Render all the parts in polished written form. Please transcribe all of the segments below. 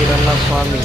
ఈరన్న స్వామి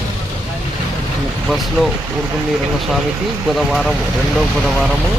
బస్సులో ఊరుకుంద ఈరన్న స్వామికి బుధవారం, రెండో బుధవారము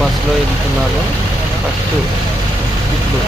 బస్సులో వెళ్తున్నాను. ఫస్ట్ ఇప్పుడు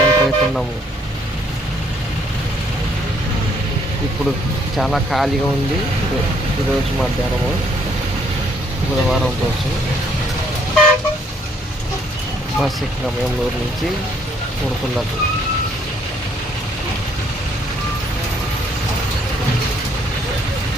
ఎంటర్ అవుతున్నాము. ఇప్పుడు చాలా ఖాళీగా ఉంది. ఈరోజు మధ్యాహ్నము బుధవారం రోజు బస్ ఎక్కినాము ఏమూరు నుంచి ఊరుకున్నట్టు.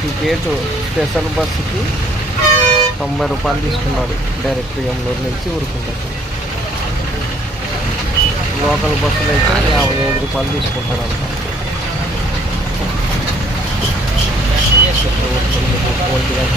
టికెట్ స్పెషల్ బస్సుకి 90 రూపాయలు తీసుకున్నాడు. డైరెక్ట్ ఏమూరు నుంచి ఊరుకున్నట్టు. లోకల్ బస్సులు అయితే 55 రూపాయలు తీసుకుంటారంట. ఒంటి గంట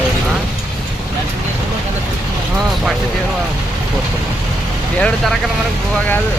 పట్టి దేవుడు తరకన మనకు గోవా కాదు.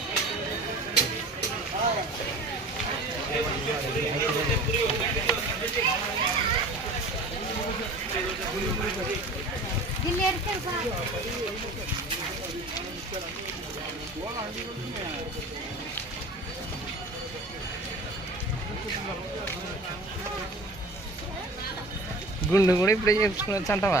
గుండు కూడా ఇప్పుడే చేయించుకోవచ్చు అంటావా?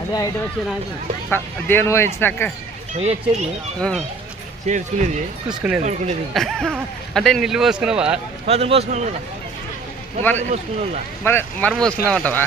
అదే ఐటమ్ వచ్చి నాకు దేవుని పోయించినాక పోయి వచ్చేది చేర్చుకునేది చూసుకునేది అనుకునేది. అంటే నీళ్ళు పోసుకున్నావా? పదం పోసుకున్నా పోసుకున్నా మరి పోసుకున్నావంటావా?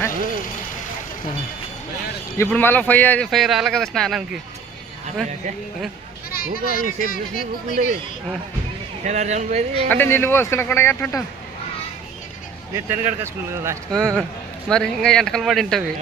ఇప్పుడు మళ్ళీ పొయ్యి రాలే కదా స్నానానికి. అంటే నీళ్ళు పోసుకున్నా ఎట్టుంటావు? నేను తెనగడ కసుకున్నాను లాస్ట్. మరి ఇంకా ఎంటకలు పడి ఉంటావి.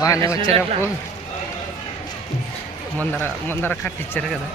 బాగానే వచ్చారు. ముందర కట్టించారు కదా.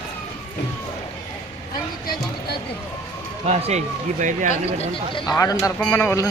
ఆడున్నారు మన వాళ్ళు.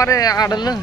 మరి ఆడోళ్ళు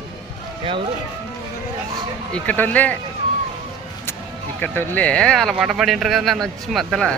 ఇక్కటోళ్ళే అలా పడబడి ఉంటారు కదా. నన్ను వచ్చి మధ్యలో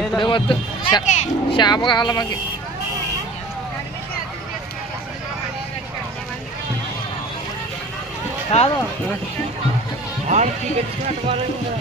ఇప్పుడే వద్దు, చేప కావాలి మాకు.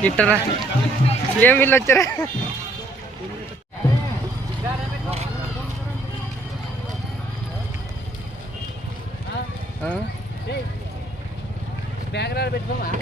ఇట్టరా ఏం వీళ్ళు వచ్చారా?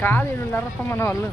కాదు ఇడున్నారప్ప మన వాళ్ళు.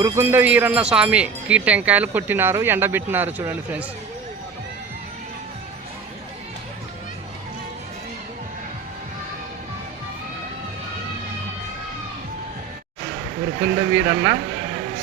ఉరుకుంద ఈరన్న స్వామికి టెంకాయలు కొట్టినారు, ఎండబెట్టినారు. చూడండి ఫ్రెండ్స్. ఉరుకుంద వీరన్న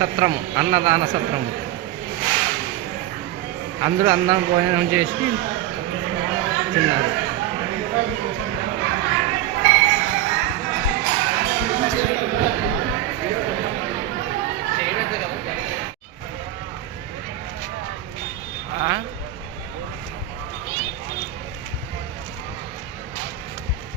సత్రము, అన్నదాన సత్రము. అందరూ అన్నం భోజనం చేసి తిన్నారు.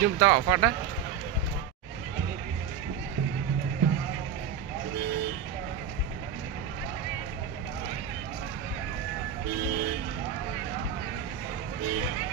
దింపుతావా పాట?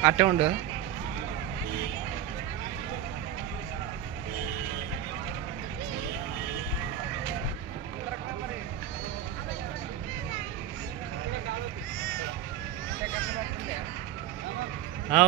అట్టే ఉండు.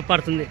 పడుతుంది.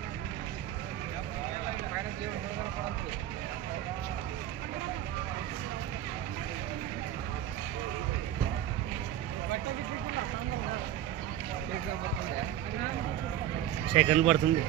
సెకండ్ పడుతుంది.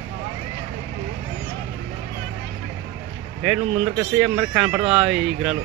నువ్వు ముందరికి వస్తే మరి కనపడదు ఆ విగ్రహాలు.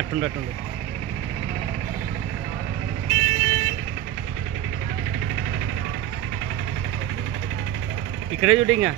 అట్టుండు ఇక్కడే చూడు. ఇంకా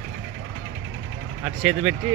అటు చేతి పెట్టి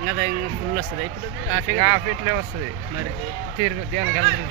ఇంకా ఫుల్ వస్తుంది ఇప్పుడు హాఫ్ ఇట్లే వస్తుంది మరి తిరుగు దేనికి వెళ్తుంది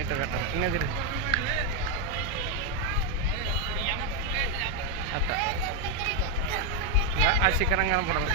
ఇంత పెట్టాలి ఇంకా తిరుగు అట్ట ఆ శిఖరం కనపడదు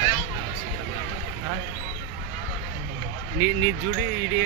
నీ జుడి ఇది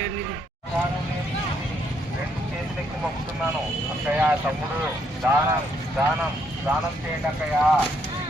చేతులెక్కి మొక్కుతున్నాను అక్కయ్య తమ్ముడు దానం దానం దానం చేయండి అక్కయ్య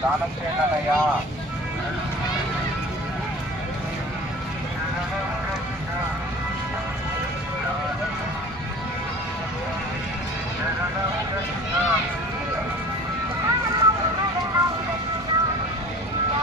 దానం చేయండి అన్నయ్య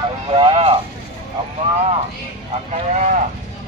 అవ్వా అమ్మా అక్కయ్య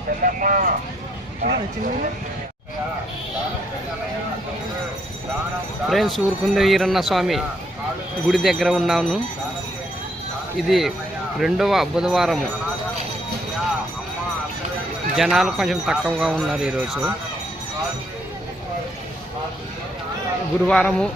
చెల్లమ్మ ఫ్రెండ్స్ ఊరుకుంద వీరన్న స్వామి గుడి దగ్గర ఉన్నాను. ఇది 2వ బుధవారము. జనాలు కొంచెం తక్కువగా ఉన్నారు ఈరోజు. గురువారము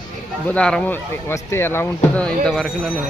బుధవారము వస్తే ఎలా ఉంటుందో ఇంతవరకు నన్ను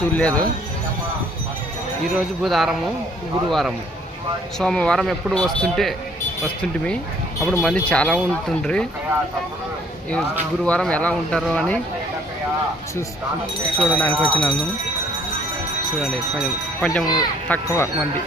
చూడలేదు. ఈరోజు బుధవారము గురువారము సోమవారం ఎప్పుడు వస్తుంటిమి అప్పుడు మంది చాలా ఉంటుండ్రి. ఈ గురువారం ఎలా ఉంటారో అని చూడడానికి వచ్చినాను. చూడండి కొంచెం తక్కువ మంది.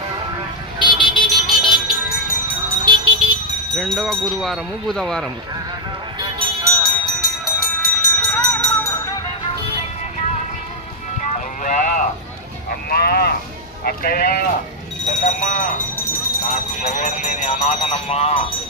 2వ గురువారము బుధవారము. అమ్మా అక్కయ్య చెల్లమ్మ నాకు ఎవరు లేని అనాథనమ్మా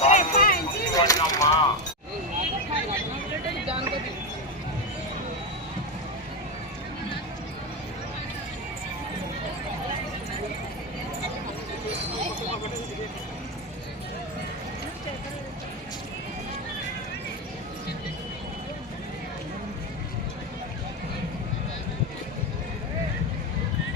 కాళ్ళమ్మా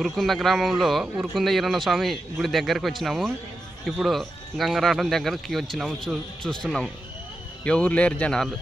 ఉరుకుంద గ్రామంలో ఉరుకుంద ఈరన్న స్వామి గుడి దగ్గరకు వచ్చినాము. ఇప్పుడు గంగరాటం దగ్గరికి వచ్చినాము. చూస్తున్నాము ఎవరు లేరు జనాలు.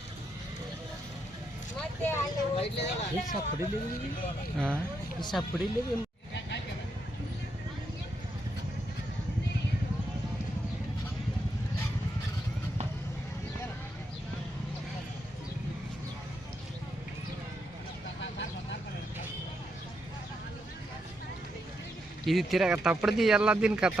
ఇది తప్పటిది ఎలా దీని కథ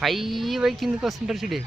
పై కిందికి వస్తుంటారు చూడే.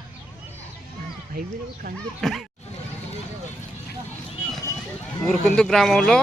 ఊరుకుందు గ్రామంలో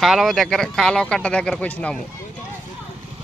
కాలువ కట్ట దగ్గరకు వచ్చినాము.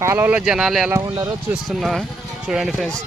కాలువలో జనాలు ఎలా ఉన్నారో చూడండి ఫ్రెండ్స్.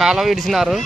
కాలువ విడిచినారు.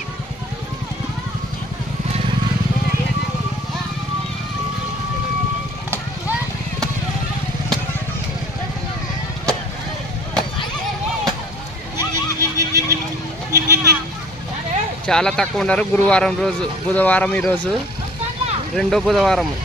చాలా తక్కువ ఉన్నారు. గురువారం రోజు బుధవారం ఈరోజు 2వ బుధవారము.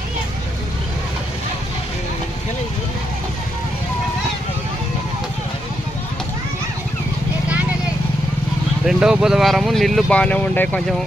రెండవ బుధవారము నీళ్ళు బాగానే ఉండే. కొంచెం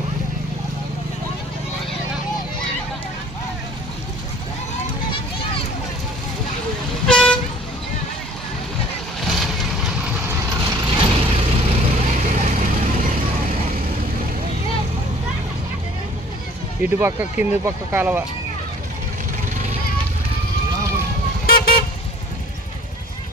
ఇటు పక్క కింది పక్క కాలువ.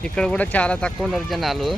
ఇక్కడ కూడా చాలా తక్కువ ఉన్నారు జనాలు.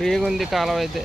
ఫ్రీగా ఉంది కాలం అయితే.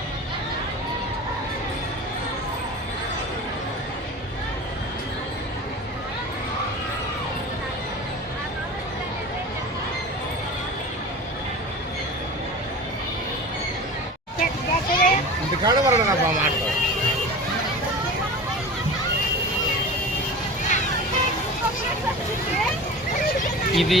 ఇది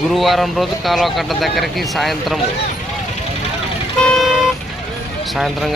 గురువారం రోజు కాలువకట్ట దగ్గరికి సాయంత్రం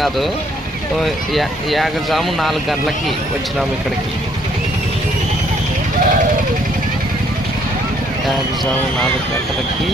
కాదు, యాగజాము 4 గంటలకి వచ్చినాము ఇక్కడికి. యాగజాము 4 గంటలకి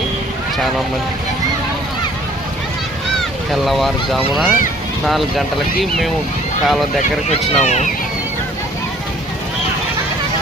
చాలా మంది, తెల్లవారుజామున 4 గంటలకి మేము కాలువ దగ్గరికి వచ్చినాము.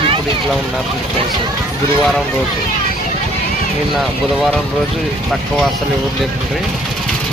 ఇప్పుడు ఇట్లా ఉన్నారు ఫ్రెండ్స్. గురువారం రోజు, నిన్న బుధవారం రోజు తక్కువ అసలు ఎవరు లేకుండ్రి.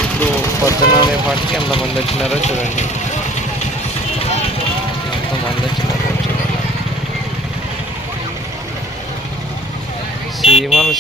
ఇప్పుడు పొద్దున అనేపాటికి ఎంతమంది వచ్చినారో చూడండి, ఎంతమంది వచ్చినారో చూడండి.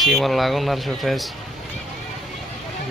సీమలు లాగా ఉన్నారు ఫ్రెండ్స్.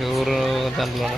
ఎవరు దాంట్లో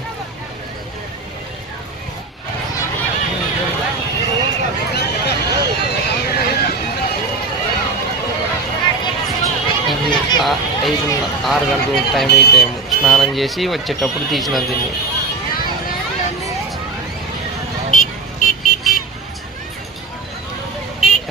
ఇది 6 గంటల టైం అయితే స్నానం చేసి వచ్చేటప్పుడు తీసిన దీన్ని.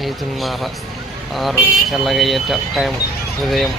5:30, 6 చల్లగా అయ్యే టైం ఉదయం.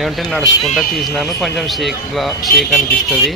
ఏమంటే నడుచుకుంటా తీసినాను, కొంచెం షేక్ అనిపిస్తుంది.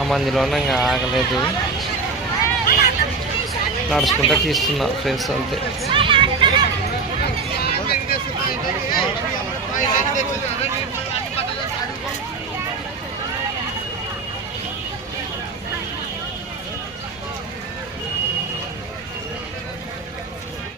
ఆ మందిలోనే ఇంకా ఆగలేదు, నడుచుకుంటా తీస్తున్నా ఫ్రెండ్స్ అంతే.